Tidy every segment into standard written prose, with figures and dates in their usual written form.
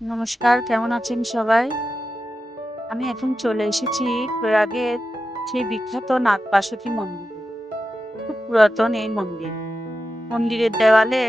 নমস্কার, কেমন আছেন সবাই? আমি এখন চলে এসেছি প্রয়াগের সেই বিখ্যাত নাগপাশাকি মন্দিরে। খুব পুরাতন এই মন্দির। মন্দিরের দেওয়ালে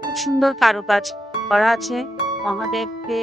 খুব সুন্দর কারুকাজ করা আছে। মহাদেবকে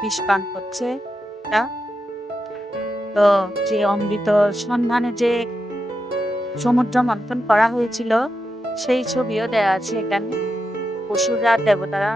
বিষ পান করছে এটা। তো যে অমৃত সন্ধানে যে সমুদ্র মন্থন করা হয়েছিল, সেই ছবিও দেয়া আছে এখানে। অসুররা দেবতারা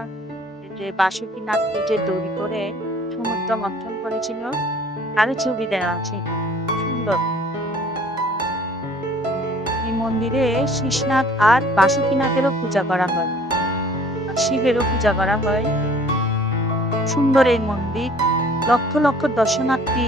যে বাসুকীনাথকে যে তৈরি করে সমুদ্র মন্থন করেছিল, তারও ছবি দেওয়া আছে এখানে। সুন্দর। এই মন্দিরে শীষনাগ আর বাসুকীনাথেরও পূজা করা হয়, আর শিবেরও পূজা করা হয়। সুন্দর এই মন্দির। লক্ষ লক্ষ দর্শনার্থী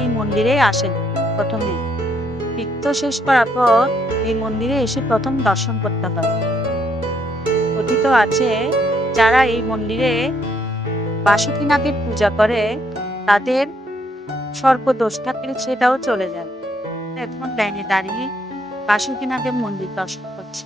এই মন্দিরে আসেন প্রথমে। তীর্থ শেষ করার পর এই মন্দিরে এসে প্রথম দর্শন করতে হয়। কথিত আছে, যারা এই মন্দিরে বাসুকীনাথের পূজা করে তাদের সর্পদোষ থাকলে সেটাও চলে যায়। এখন লাইনে দাঁড়িয়ে বাসুকীনাথের মন্দির দর্শন করছি।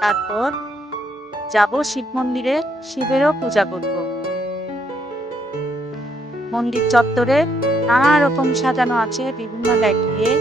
তারপর যাব শিব মন্দিরে, শিবেরও পূজা করব। মন্দির চত্বরে নানা রকম সাজানো আছে বিভিন্ন লাইট দিয়ে।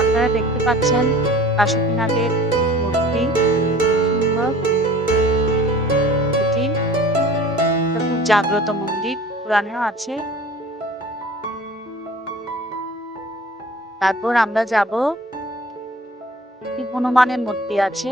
আপনারা দেখতে পাচ্ছেন বাসুকীনাথের মূর্তি, সুন্দর। এটি একটা খুব জাগ্রত মন্দির, পুরানো আছে। তারপর আমরা যাব, হনুমানের মূর্তি আছে।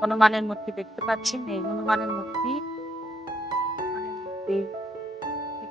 হনুমানের মূর্তি দেখতে পাচ্ছেন, এই হনুমানের মূর্তি।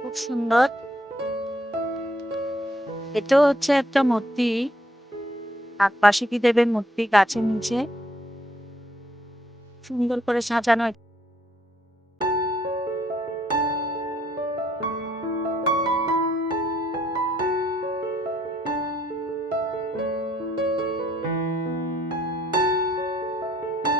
খুব সুন্দর। এটা হচ্ছে একটা মূর্তি, নাগপাশাকি দেবের মূর্তি, গাছের নিচে সুন্দর করে সাজানো।